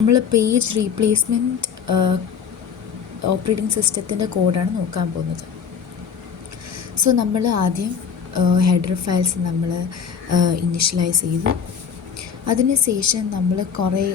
നമ്മൾ page replacement operating സിസ്റ്റത്തിൻ്റെ കോഡാണ് നോക്കാൻ പോകുന്നത്. സോ നമ്മൾ ആദ്യം ഹെഡർ ഫയൽസ് നമ്മൾ ഇനിഷ്യലൈസ് ചെയ്തു. അതിനുശേഷം നമ്മൾ കുറേ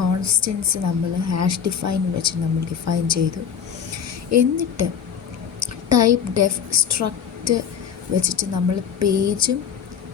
കോൺസ്റ്റൻസ് നമ്മൾ ഹാഷ് ഡിഫൈൻ വെച്ച് നമ്മൾ ഡിഫൈൻ ചെയ്തു. എന്നിട്ട് ടൈപ്പ് ഡെഫ് സ്ട്രക്റ്റ് വെച്ചിട്ട് നമ്മൾ പേജും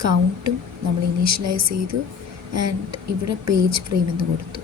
കൗണ്ടും നമ്മൾ ഇനീഷ്യലൈസ് ചെയ്തു. ആൻഡ് ഇവിടെ പേജ് ഫ്രെയിം എന്ന് കൊടുത്തു.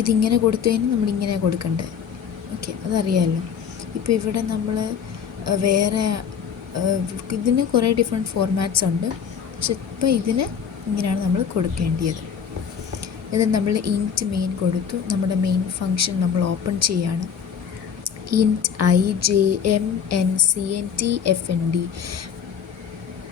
ഇതിങ്ങനെ കൊടുത്തു കഴിഞ്ഞാൽ നമ്മളിങ്ങനെ കൊടുക്കണ്ടേ? ഓക്കെ, അതറിയാമല്ലോ. ഇപ്പോൾ ഇവിടെ നമ്മൾ വേറെ ഇതിന് കുറേ ഡിഫറെൻറ്റ് ഫോർമാറ്റ്സ് ഉണ്ട്. പക്ഷെ ഇപ്പോൾ ഇതിന് ഇങ്ങനെയാണ് നമ്മൾ കൊടുക്കേണ്ടത്. ഇത് നമ്മൾ ഇൻറ്റ് മെയിൻ കൊടുത്തു. നമ്മുടെ മെയിൻ ഫങ്ഷൻ നമ്മൾ ഓപ്പൺ ചെയ്യാണ്. ഇൻറ്റ് IJMNCNTFND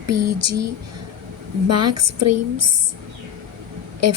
PG max frames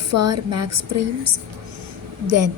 FR max frames, then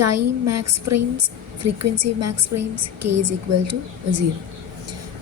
time max frames, frequency max frames, k is equal to 0.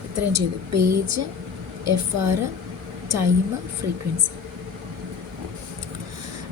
ഇത്രയും ചെയ്തു. Page, FR, time, frequency.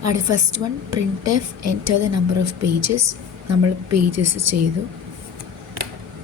അവിടെ first one printf enter the number of pages. നമ്മൾ pages ചെയ്തു.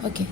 Okay,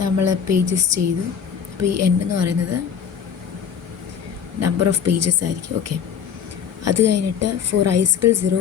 നമ്മൾ pages ചെയ്തു. അപ്പോൾ ഈ n എന്ന് പറയുന്നത് നമ്പർ ഓഫ് പേജസ് ആയിരിക്കും. ഓക്കെ, അത് കഴിഞ്ഞിട്ട് for i equal 0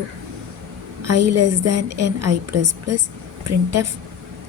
i less than n i plus plus printf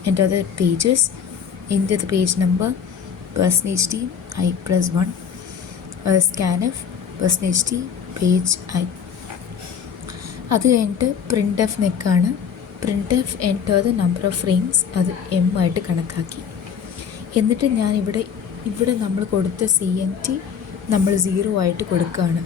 enter the pages into the page number %d i plus 1 scanf %d page i. അത് കഴിഞ്ഞിട്ട് printf നെക്കാണ്. printf enter the number of frames, അത് m ആയിട്ട് കണക്കാക്കി. എന്നിട്ട് ഞാൻ ഇവിടെ നമ്മൾ കൊടുത്ത CNT നമ്മൾ 0 ആയിട്ട് കൊടുക്കുകയാണ്.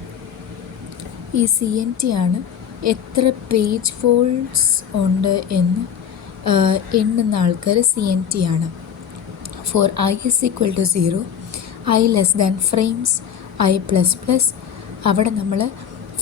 ഈ CNT ആണ് എത്ര പേജ് ഫോൾഡ്സ് ഉണ്ട് എന്ന് എണ്ണുന്ന ആൾക്കാർ CNT ആണ്. For i is equal to 0 i less than frames i plus plus, അവിടെ നമ്മൾ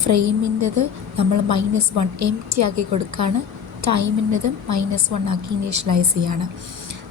ഫ്രെയിമിൻ്റെത് നമ്മൾ -1 empty ആക്കി കൊടുക്കുകയാണ്. ടൈമിൻ്റെത് -1 ആക്കി ഇനീഷ്യലൈസ് ചെയ്യാണ്.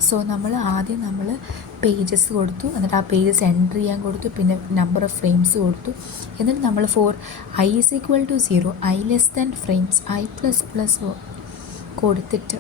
സോ നമ്മൾ ആദ്യം നമ്മൾ പേജസ് കൊടുത്തു. എന്നിട്ട് ആ പേജസ് എൻ്റർ ചെയ്യാൻ കൊടുത്തു. പിന്നെ നമ്പർ ഓഫ് ഫ്രെയിംസ് കൊടുത്തു. എന്നിട്ട് നമ്മൾ four i is equal to 0 i less than frames i plus plus കൊടുത്തിട്ട്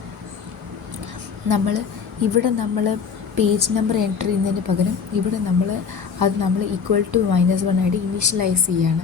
ഇവിടെ നമ്മൾ പേജ് നമ്പർ എൻ്റർ ചെയ്യുന്നതിന് പകരം ഇവിടെ നമ്മൾ ഈക്വൽ ടു -1 ആയിട്ട് ഇനീഷ്യലൈസ് ചെയ്യാണ്.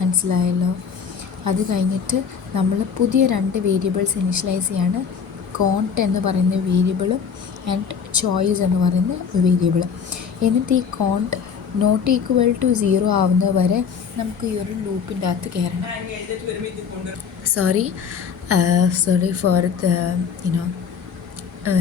മനസ്സിലായല്ലോ? അത് കഴിഞ്ഞിട്ട് നമ്മൾ പുതിയ 2 വേരിയബിൾസ് ഇനീഷ്യലൈസ് ചെയ്യാണ്. കോണ്ട് എന്ന് പറയുന്ന വേരിയബിളും ആൻഡ് ചോയ്സ് എന്ന് പറയുന്ന വേരിയബിളും. എന്നിട്ട് ഈ കോണ്ട് നോട്ട് ഈക്വൽ ടു 0 ആവുന്നത് വരെ നമുക്ക് ഈ ഒരു ലൂപ്പിൻ്റെ അകത്ത് കയറണം. സോറി ഫോർ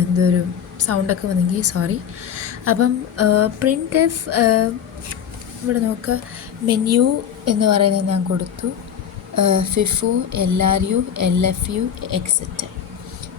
എന്തൊരു സൗണ്ടൊക്കെ വന്നെങ്കിൽ സോറി. അപ്പം printf ഇവിടെ നോക്കുക, മെനു എന്ന് പറയുന്നത് ഞാൻ കൊടുത്തു. FIFO, LRU, LFU, എക്സെറ്റ്,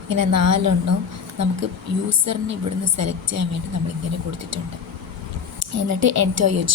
ഇങ്ങനെ 4 നമുക്ക് യൂസറിനെ ഇവിടുന്ന് സെലക്ട് ചെയ്യാൻ വേണ്ടി നമ്മളിങ്ങനെ കൊടുത്തിട്ടുണ്ട്. എന്നിട്ട് എൻ്റർ യുവർ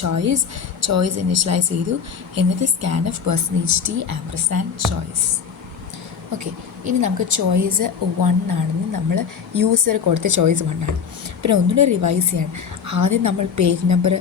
ചോയ്സ് ഇനിഷ്യലൈസ് ചെയ്തു. എന്നിട്ട് scanf %d ചോയ്സ്. ഓക്കെ, ഇനി നമുക്ക് ചോയ്സ് 1 ആണെന്ന് നമ്മൾ യൂസർ കൊടുത്ത ചോയ്സ് 1 ആണ്. പിന്നെ ഒന്നുകൂടെ റിവൈസ് ചെയ്യണം. ആദ്യം നമ്മൾ page number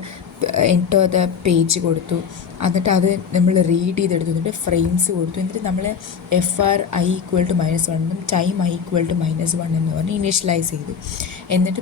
enter the page കൊടുത്തു. എന്നിട്ട് അത് നമ്മൾ റീഡ് ചെയ്തെടുത്തു. എന്നിട്ട് ഫ്രെയിംസ് കൊടുത്തു. എന്നിട്ട് നമ്മൾ FR i equal to -1 എന്നും ടൈം i equal to -1 എന്ന് പറഞ്ഞ് ഇനീഷ്യലൈസ് ചെയ്തു. എന്നിട്ട്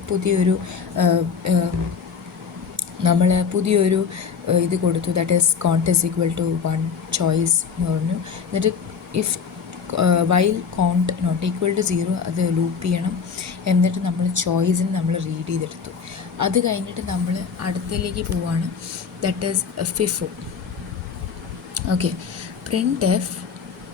പുതിയൊരു ഇത് കൊടുത്തു. That is count is equal to 1 choice എന്ന് പറഞ്ഞു. എന്നിട്ട് if while count not equal to 0 അത് ലൂപ്പ് ചെയ്യണം. എന്നിട്ട് നമ്മൾ ചോയ്സിന് നമ്മൾ റീഡ് ചെയ്തെടുത്തു. അത് കഴിഞ്ഞിട്ട് നമ്മൾ അടുത്തതിലേക്ക് പോവുകയാണ്. That is FIFO. Okay, printf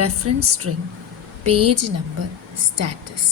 reference string page number status.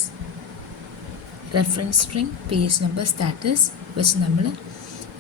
Reference string page number status വെച്ച് നമ്മൾ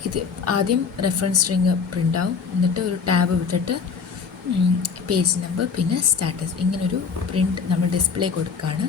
ഇത് ആദ്യം റെഫറൻസ് സ്ട്രിങ് പ്രിൻ്റ് ആവും. എന്നിട്ട് ഒരു ടാബ് വിട്ടിട്ട് പേജ് നമ്പർ പിന്നെ സ്റ്റാറ്റസ്, ഇങ്ങനൊരു പ്രിൻ്റ് നമ്മൾ ഡിസ്പ്ലേ കൊടുക്കുകയാണ്.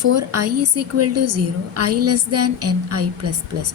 For i is equal to 0 i less than n i plus plus.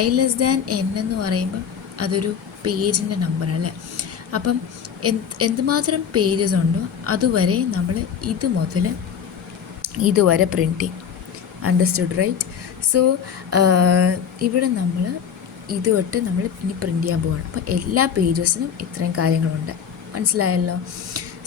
i less than n എന്ന് പറയുമ്പം അതൊരു പേജിൻ്റെ നമ്പർ അല്ലേ. അപ്പം എന്തുമാത്രം പേജസ് ഉണ്ടോ അതുവരെ നമ്മൾ ഇത് മുതൽ ഇതുവരെ പ്രിൻ്റ് ചെയ്യും. Understood right? സോ ഇവിടെ നമ്മൾ ഇത് തൊട്ട് നമ്മൾ ഇനി പ്രിൻ്റ് ചെയ്യാൻ പോവുകയാണ്. അപ്പോൾ എല്ലാ പേജസിനും ഇത്രയും കാര്യങ്ങളുണ്ട്. മനസ്സിലായല്ലോ?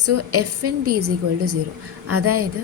So F N D is equal to 0. അതായത്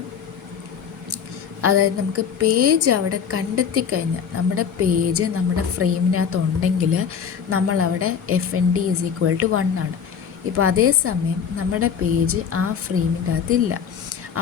നമുക്ക് പേജ് അവിടെ കണ്ടെത്തി കഴിഞ്ഞാൽ നമ്മുടെ പേജ് നമ്മുടെ ഫ്രെയിമിനകത്ത് ഉണ്ടെങ്കിൽ നമ്മളവിടെ F N D is equal to 1 ആണ്. ഇപ്പോൾ അതേസമയം നമ്മുടെ പേജ് ആ ഫ്രെയിമിൻ്റെ അകത്ത് ഇല്ല,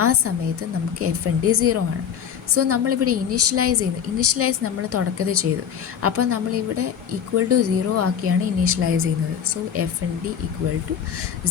ആ സമയത്ത് നമുക്ക് എഫ് എൻ ഡി 0 ആണ്. സോ നമ്മളിവിടെ ഇനീഷ്യലൈസ് നമ്മൾ തുടക്കത്തിൽ ചെയ്തു, അപ്പോൾ നമ്മളിവിടെ ഈക്വൽ ടു 0 ആക്കിയാണ് ഇനീഷ്യലൈസ് ചെയ്യുന്നത്. So F N D equal to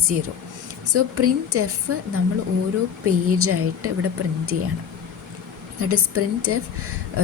0. So print F നമ്മൾ ഓരോ പേജായിട്ട് ഇവിടെ പ്രിൻറ്റ് ചെയ്യണം. ദാറ്റ് ഇസ് പ്രിൻറ്റ് എഫ്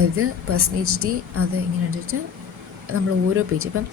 ഇത് %d അത് ഇങ്ങനെ ഇട്ടിട്ട് നമ്മൾ ഓരോ പേജ് ഇപ്പോൾ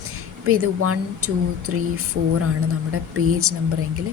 ഇത് 1 2 3 4 ആണ് നമ്മുടെ പേജ് നമ്പർ എങ്കിൽ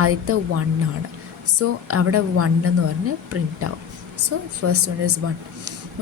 ആദ്യത്തെ 1 ആണ്. സോ അവിടെ 1 എന്ന് പറഞ്ഞ് പ്രിൻ്റ് ആവും. So first one is 1.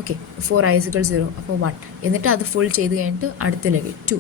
Okay, 4 i 0 അപ്പോൾ 1. എന്നിട്ട് അത് ഫുൾ ചെയ്ത് കഴിഞ്ഞിട്ട് അടുത്തിലേക്ക് 2,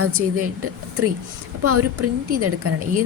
അത് ചെയ്ത് കഴിഞ്ഞിട്ട് 3. അപ്പോൾ ആ ഒരു പ്രിൻറ്റ് ചെയ്തെടുക്കാനാണ് ഈ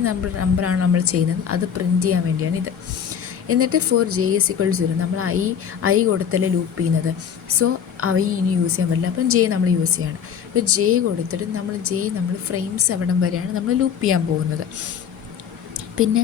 നമ്പറാണ് നമ്മൾ ചെയ്യുന്നത്, അത് പ്രിൻറ്റ് ചെയ്യാൻ വേണ്ടിയാണ് ഇത്. എന്നിട്ട് for j is equal to 0 നമ്മൾ ഐ കൊടുത്തല്ലേ ലൂപ്പ് ചെയ്യുന്നത്. സോ ഐ ഇനി യൂസ് ചെയ്യാൻ പറ്റില്ല, അപ്പം j നമ്മൾ യൂസ് ചെയ്യാണ്. അപ്പോൾ j കൊടുത്തിട്ട് നമ്മൾ ഫ്രെയിംസ് എവിടം വരെയാണ് നമ്മൾ ലൂപ്പ് ചെയ്യാൻ പോകുന്നത്. പിന്നെ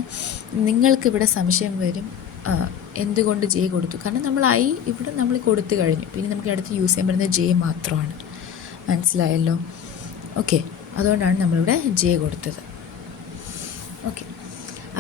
നിങ്ങൾക്കിവിടെ സംശയം വരും, എന്തുകൊണ്ട് j കൊടുത്തു? കാരണം നമ്മൾ ഇവിടെ നമ്മൾ കൊടുത്തു കഴിഞ്ഞു, പിന്നെ നമുക്ക് അടുത്ത് യൂസ് ചെയ്യാൻ പറ്റുന്നത് j മാത്രമാണ്. മനസ്സിലായല്ലോ? ഓക്കെ, അതുകൊണ്ടാണ് നമ്മളിവിടെ j കൊടുത്തത്. ഓക്കെ,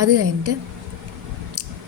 അത് കഴിഞ്ഞിട്ട്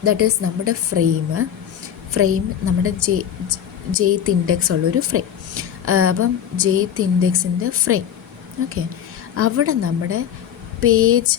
ദാറ്റ് ഈസ് നമ്മുടെ ഫ്രെയിം നമ്മുടെ ജെയ്ത്ത് ഇൻഡെക്സ് ഉള്ളൊരു ഫ്രെയിം. അപ്പം ജെയ്ത്ത് ഇൻഡെക്സിൻ്റെ ഫ്രെയിം. ഓക്കെ, അവിടെ നമ്മുടെ പേജ്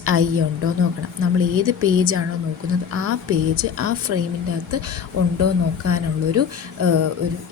ഉണ്ടോ നോക്കണം. നമ്മൾ ഏത് പേജാണോ നോക്കുന്നത് ആ പേജ് ആ ഫ്രെയിമിൻ്റെ അകത്ത് ഉണ്ടോ നോക്കാനുള്ളൊരു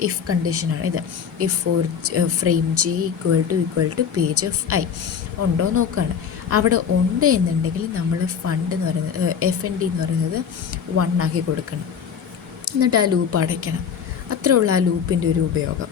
ഇഫ് കണ്ടീഷനാണ് ഇത്. If for frame j equal to page of I ഉണ്ടോ നോക്കുകയാണ്. അവിടെ ഉണ്ട് എന്നുണ്ടെങ്കിൽ നമ്മൾ ഫണ്ട് എന്ന് പറയുന്നത് എഫ് എൻ ഡി എന്ന് പറയുന്നത് 1 ആക്കി കൊടുക്കണം. എന്നിട്ട് ആ ലൂപ്പ് അടയ്ക്കണം. അത്രേ ഉള്ളൂ ആ ലൂപ്പിൻ്റെ ഒരു ഉപയോഗം.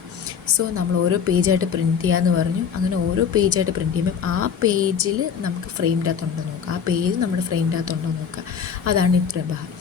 സോ നമ്മൾ ഓരോ പേജായിട്ട് പ്രിൻറ്റ് ചെയ്യാമെന്ന് പറഞ്ഞു. അങ്ങനെ ഓരോ പേജായിട്ട് പ്രിൻറ്റ് ചെയ്യുമ്പം ആ പേജിൽ നമുക്ക് ഫ്രെയിമിൻ്റെ അകത്തുണ്ടോ നോക്കുക, ആ പേജ് നമ്മുടെ ഫ്രെയിമിൻ്റെ അകത്തുണ്ടോ നോക്കുക. അതാണ് ഇത്രയും ഭാഗം.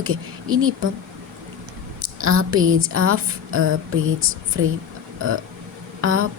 ഓക്കെ, ഇനിയിപ്പം ആ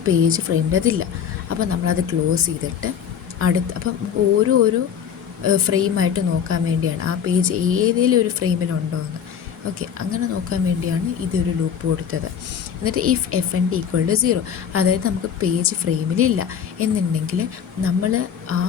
പേജ് ഫ്രെയിമിൻ്റെ അതില്ല. അപ്പം നമ്മളത് ക്ലോസ് ചെയ്തിട്ട് അപ്പം ഓരോ ഫ്രെയിമായിട്ട് നോക്കാൻ വേണ്ടിയാണ്, ആ പേജ് ഏതെങ്കിലും ഒരു ഫ്രെയിമിലുണ്ടോ എന്ന്. ഓക്കെ, അങ്ങനെ നോക്കാൻ വേണ്ടിയാണ് ഇതൊരു ലൂപ്പ് കൊടുത്തത്. എന്നിട്ട് if F N D equal to 0, അതായത് നമുക്ക് പേജ് ഫ്രെയിമിലില്ല എന്നുണ്ടെങ്കിൽ നമ്മൾ ആ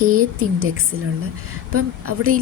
കേത്ത് ഇൻഡെക്സിലുള്ള അപ്പം അവിടെ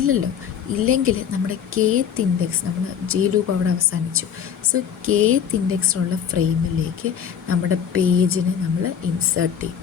ഇല്ലെങ്കിൽ നമ്മുടെ കേത്ത് ഇൻഡെക്സ് നമ്മൾ ജെ ലൂപ്പ് അവിടെ അവസാനിച്ചു. സോ കേത്ത് ഇൻഡെക്സിലുള്ള ഫ്രെയിമിലേക്ക് നമ്മുടെ പേജിനെ നമ്മൾ ഇൻസേർട്ട് ചെയ്യും.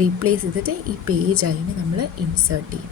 റീപ്ലേസ് ചെയ്തിട്ട് ഈ പേജ് അതിന് നമ്മൾ ഇൻസേർട്ട് ചെയ്യും.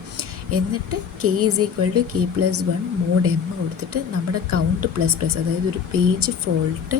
എന്നിട്ട് k is equal to k+1 mod m കൊടുത്തിട്ട് നമ്മുടെ കൗണ്ട് ++, അതായത് ഒരു പേജ് ഫോൾട്ട്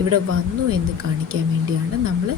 ഇവിടെ വന്നു എന്ന് കാണിക്കാൻ വേണ്ടിയാണ് നമ്മൾ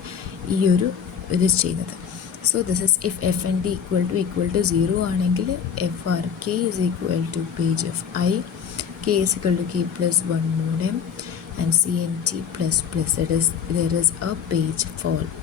ഈ ഒരു ഇത് ചെയ്യുന്നത്. So this is if F N D equal to 0 ആണെങ്കിൽ FRK is equal to page of I, k is equal to k+1 mod m and CNT ++, there is a page fault.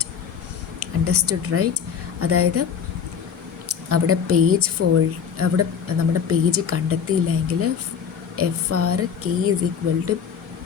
Understood right? അതായത് അവിടെ അവിടെ നമ്മുടെ പേജ് കണ്ടെത്തിയില്ലെങ്കിൽ FRK is equal to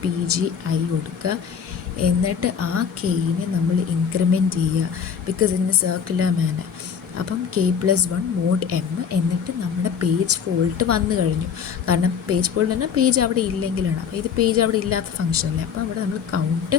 PGI കൊടുക്കുക. എന്നിട്ട് ആ കെയിനെ നമ്മൾ ഇൻക്രിമെൻറ്റ് ചെയ്യുക, because in a circular manner. അപ്പം k+1 മോഡ് m, എന്നിട്ട് നമ്മുടെ പേജ് ഫോൾട്ട് വന്നു കഴിഞ്ഞു. കാരണം പേജ് ഫോൾട്ട് തന്നെ പേജ് അവിടെ ഇല്ലെങ്കിലാണ്. അപ്പോൾ ഇത് പേജ് അവിടെ ഇല്ലാത്ത ഫംഗ്ഷനല്ലേ, അപ്പോൾ അവിടെ നമ്മൾ കൗണ്ട്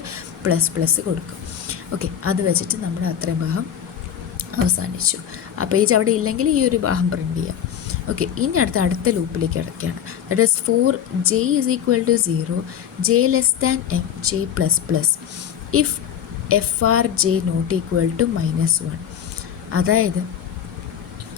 ++ കൊടുക്കും. ഓക്കെ, അത് വെച്ചിട്ട് നമ്മുടെ അത്രയും ഭാഗം അവസാനിച്ചു. ആ പേജ് അവിടെ ഇല്ലെങ്കിൽ ഈ ഒരു ഭാഗം പ്രിൻറ്റ് ചെയ്യാം. ഓക്കെ, ഇനി അടുത്ത ലൂപ്പിലേക്ക് കിടക്കുകയാണ്. That is for j is equal to 0, j less than m, j++, if FRJ not equal to -1. അതായത്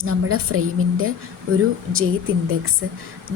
നമ്മുടെ ഫ്രെയിമിൻ്റെ ഒരു ജെയ്ത്ത് ഇൻഡെക്സ്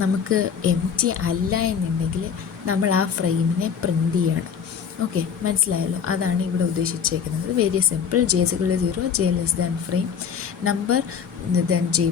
നമുക്ക് എംറ്റി അല്ല എന്നുണ്ടെങ്കിൽ നമ്മൾ ആ ഫ്രെയിമിനെ പ്രിൻറ്റ് ചെയ്യണം. ഓക്കെ, മനസ്സിലായല്ലോ? അതാണ് ഇവിടെ ഉദ്ദേശിച്ചേക്കുന്നത്. Very simple. j is equal to 0, j less than frame number, then j++.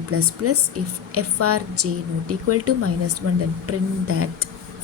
If FRJ not equal to -1, then print that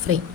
frame.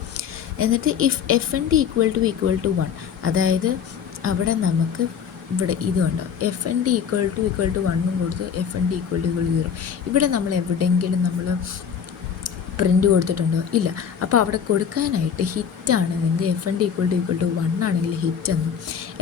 എന്നിട്ട് if F N D equal to 1, അതായത് അവിടെ നമുക്ക് ഇവിടെ ഇതുണ്ട് F N D equal to 1 കൊടുത്ത് F N D equal to 0. ഇവിടെ നമ്മൾ എവിടെയെങ്കിലും നമ്മൾ പ്രിൻ്റ് കൊടുത്തിട്ടുണ്ടോ? ഇല്ല. അപ്പോൾ അവിടെ കൊടുക്കാനായിട്ട് ഹിറ്റാണ് നിങ്ങൾക്ക് FND = 1 ആണെങ്കിൽ ഹിറ്റ് എന്നും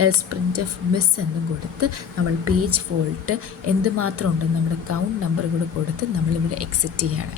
എൽസ് printf മിസ് എന്നും കൊടുത്ത് നമ്മൾ പേജ് ഫോൾട്ട് എന്തുമാത്രം ഉണ്ടെന്ന് നമ്മുടെ കൗണ്ട് നമ്പർ കൂടെ കൊടുത്ത് നമ്മളിവിടെ എക്സിറ്റ് ചെയ്യാണ്.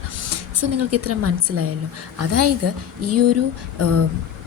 സോ നിങ്ങൾക്ക് ഇത്ര മനസ്സിലായല്ലോ. അതായത് ഈ ഒരു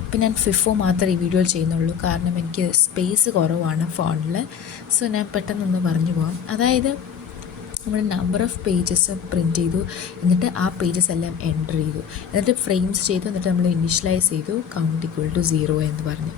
ഇപ്പം ഞാൻ FIFO മാത്രമേ ഈ വീഡിയോയിൽ ചെയ്യുന്നുള്ളൂ, കാരണം എനിക്ക് സ്പേസ് കുറവാണ് ഫോണിൽ. സോ ഞാൻ പെട്ടെന്നൊന്ന് പറഞ്ഞു പോകാം. അതായത് നമ്മൾ നമ്പർ ഓഫ് പേജസ് പ്രിൻറ്റ് ചെയ്തു, എന്നിട്ട് ആ പേജസ് എല്ലാം എൻ്റർ ചെയ്തു, എന്നിട്ട് ഫ്രെയിംസ് ചെയ്തു, എന്നിട്ട് നമ്മൾ ഇനിഷ്യലൈസ് ചെയ്തു കൗണ്ട് = 0 എന്ന് പറഞ്ഞ്.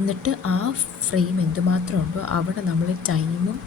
എന്നിട്ട് ആ ഫ്രെയിം എന്തുമാത്രം ഉണ്ടോ അവിടെ നമ്മൾ ടൈമും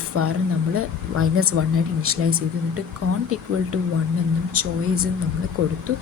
FR നമ്മൾ -1 ആയിട്ട് ഇനിഷ്യലൈസ് ചെയ്തു, എന്നിട്ട് count = 1 എന്നും ചോയ്സും നമ്മൾ കൊടുത്തു.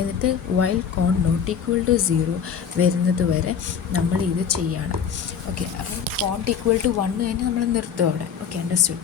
എന്നിട്ട് while count not = 0 വരുന്നത് വരെ നമ്മൾ ഇത് ചെയ്യണം. ഓക്കെ, അപ്പം count = 1 കഴിഞ്ഞ് നമ്മൾ നിർത്തും അവിടെ. Okay, understood.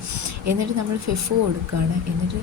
എന്നിട്ട് നമ്മൾ FIFO കൊടുക്കുകയാണ്. എന്നിട്ട്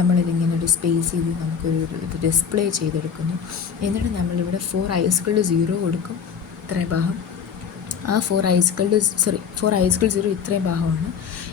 നമ്മളിതിങ്ങനെ ഒരു സ്പേസ് ചെയ്ത് നമുക്കൊരു ഇത് ഡിസ്പ്ലേ ചെയ്തെടുക്കുന്നു. എന്നിട്ട് നമ്മളിവിടെ 4 i=0 കൊടുക്കും, ഇത്രയും ഭാഗം. ആ 4 i=0 ഇത്രയും ഭാഗമാണ്.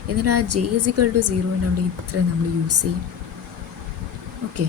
എന്നിട്ട് ആ j=0 അവിടെ ഇത്രയും നമ്മൾ യൂസ് ചെയ്യും. ഓക്കെ,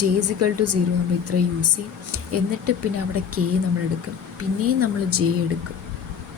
j=0 നമ്മൾ ഇത്രയും യൂസ് ചെയ്യും. എന്നിട്ട് പിന്നെ അവിടെ k നമ്മളെടുക്കും, പിന്നെയും നമ്മൾ j എടുക്കും.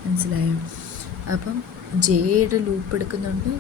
മനസ്സിലായോ? അപ്പം ജെയുടെ ലൂപ്പ് എടുക്കുന്നുണ്ട്,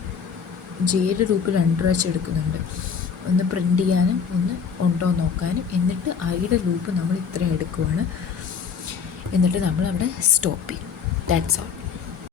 ജെയുടെ ലൂപ്പ് 2 പ്രാവശ്യം എടുക്കുന്നുണ്ട്, ഒന്ന് പ്രിൻ്റ് ചെയ്യാനും ഒന്ന് ഉണ്ടോ നോക്കാനും. എന്നിട്ട് ഐയുടെ ലൂപ്പ് നമ്മൾ ഇത്രയും എടുക്കുവാണ്. എന്നിട്ട് നമ്മൾ അവിടെ സ്റ്റോപ്പ് ചെയ്യും. That's all.